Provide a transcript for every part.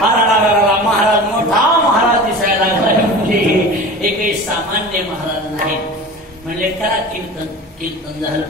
महाराज मोठा महाराज दिसायला लागला. म्हणजे हे काही सामान्य महाराज नाही. म्हणले करा कीर्तन. कीर्तन झालं.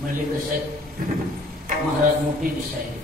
म्हणले कसं महाराज मोठे दिसायले.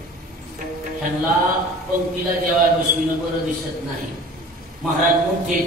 ह्यांना पंक्तीला जेव्हा बसविणं बरं दिसत नाही. महाराज मोठे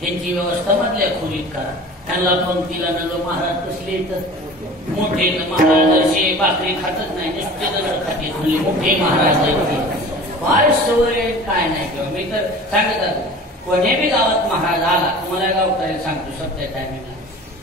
ह्यांची व्यवस्था मधल्या खोलीत करा. ह्यांना पंक्तीला नग महाराज कसले येतात मोठे. महाराज असे भाकरी खातच नाही नुसते दगड खाते. म्हणजे मोठे महाराज आहेत. फार सवय काय नाही किंवा मी तर सांगतात कोण्या बी गावात महाराज आला. तुम्हाला गाव करायला सांगतो सध्या टायमिंगला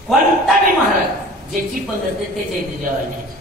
कोणता बी महाराज ज्याची पद्धत आहे त्याच्या इथे जेवायला न्यायची.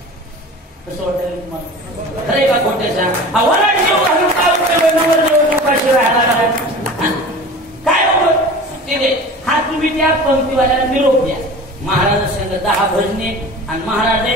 कसं वाटेल तुम्हाला? खरे का खोटे सांग. काय ते हा तुम्ही त्या पंक्तीवाल्याला निरोप द्या. महाराज संग 10 भजने आणि महाराज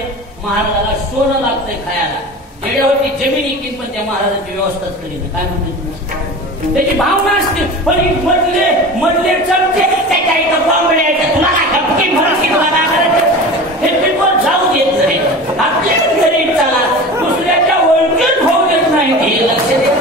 महाराजाला सोनं लागतंय खायला. वेळेवरती जमीन येईल पण त्या महाराजांची व्यवस्थाच करीन. काय म्हणते तुम्ही? त्याची भावना असते. पण मधले चमचे त्याच्या इथं बांबळे यायचं तुला काय खपकी भरती तुला काय करायचं हे पिंपल जाऊ देत नाही. आपल्याच घरी चला दुसऱ्याच्या ओळखीत होऊ देत नाही. हे लक्ष द्या.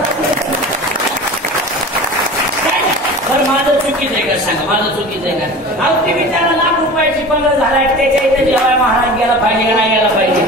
बरं माझं चुकीच आहे का सांगा. माझं चुकीच आहे का? अहो ते बिचारा ₹1,00,000 पगार झालाय त्याच्या इथे जेव्हा महाराज गेला पाहिजे का नाही गेला पाहिजे?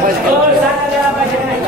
सांगा गेला पाहिजे नाही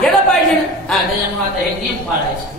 गेला पाहिजे ना. त्याच्यामुळे आता हे नियम पाळायचे.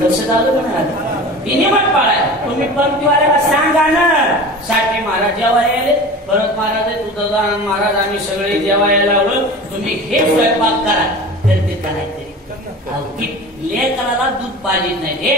लक्षात आलं का नाही? नियमच पाळायचं. तुम्ही पंक्तीवाल्याला सांगा ना साठी महाराज जेव्हा यायले परत महाराज तुझं महाराज आम्ही सगळे जेव्हा यायला लावलं तुम्ही हे स्वयंपाक करा तर ते करायचे. लेकराला दूध पाहिजे नाही. हे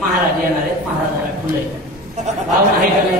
महाराज येणार आहेत महाराजाला फुले भावना आहे का नाही?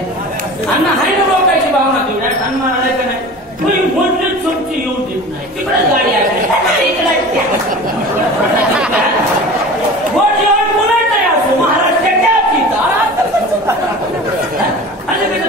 अण्णा आहे ना लोकांची भावना तेवढ्या अन्न महाराज आहे का नाही? तुम्ही मोठे चमची येऊ देत नाही. तिकडे गाडी आहे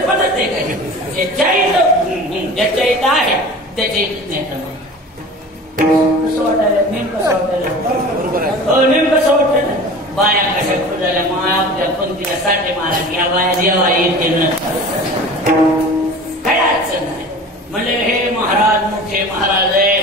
पद्धत आहे काही ज्याच्या इथं आहे त्याच्या इथं नाही. कसं वाटायला नेमकं कसं वाटायला नेमकं कसं वाटतं. बाया कशा खुदाल्या मग आपल्या पंक्तीला साठे महाराज या बाया देवा येते ना काय अडचण नाही. म्हणजे हे महाराज मोठे महाराज आहे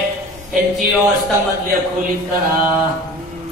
त्यांची व्यवस्था मधल्या खोलीत करा.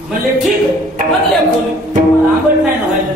म्हणजे ठीक मधल्या खोलीत आंबट नाही ना व्हायला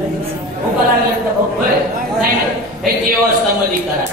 भूका लागल्या तर भूक नाही ह्याची व्यवस्था मध्ये करा.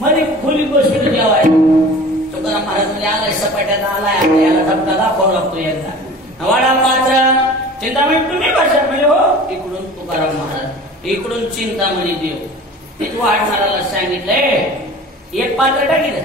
मध्ये खोली बसली जेवाय तुकाराम महाराज म्हणजे आलाय सपाट्यात आलाय याला धक्का दाखवावा लागतो. एकदा वाडा पात्र चिंतामणी तुम्ही भाषा म्हणजे हो इकडून तुकाराम महाराज इकडून चिंतामणी देव. तेच वाढणाराला सांगितलंय एक पात्र टाकीलं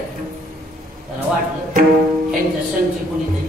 त्याला वाटलं ह्यांच्या संच कोणीतरी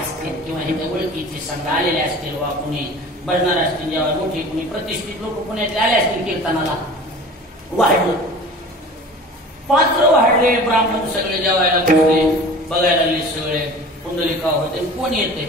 असतील किंवा ह्यांच्या ओळखीचे संघ आलेले असतील वा कुणी बसणार असतील जेव्हा मोठे कुणी प्रतिष्ठित लोक पुण्यातले आले असतील कीर्तनाला. वाढलं पात्र वाढले. ब्राह्मण सगळे जेवायला बसले बघायला लागले सगळे. पुंडलिका होते कोण येते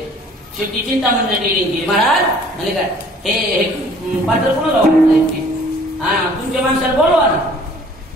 शेवटी चिंतामणी गेली महाराज म्हणजे काय हे पात्र कोणाला वाटलंय? हा तुमच्या माणसाला बोलवा ना.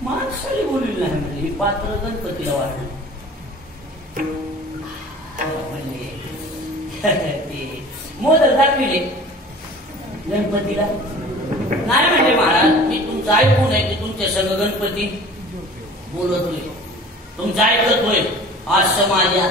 माणसाला बोलली नाही म्हणजे हे पात्र गणपतीला वाढलं. ते मोदक दाखविले गणपतीला नाही म्हणजे महाराज मी तुमचं ऐकून आहे की तुमच्या संग गणपती बोलत होय तुमचं ऐकत होय आज माझ्या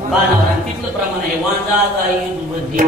बाणावर तिथलं प्रमाण आहे. वांजा गाई दुबती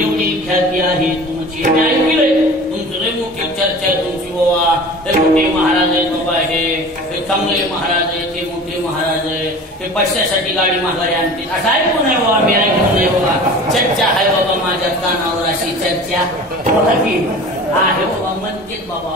एवढी ख्याती आहे तुमची. मी ऐकलंय तुमचं लय मोठी चर्चा आहे तुमची बाबा. ते मोठे महाराज आहेत बाबा हे चांगले महाराज आहे ते मोठे महाराज आहे ते पैशासाठी गाडी माघारी आणते असं ऐकून आहे बाबा. मी ऐकून नाही बाबा. चर्चा आहे बाबा माझ्या कानावर अशी चर्चा आहे बाबा म्हणतेच बाबा.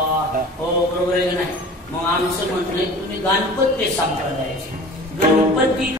हो बरोबर आहे का नाही? मग आमचं म्हटलंय तुम्ही गणपती संप्रदायाचे गणपती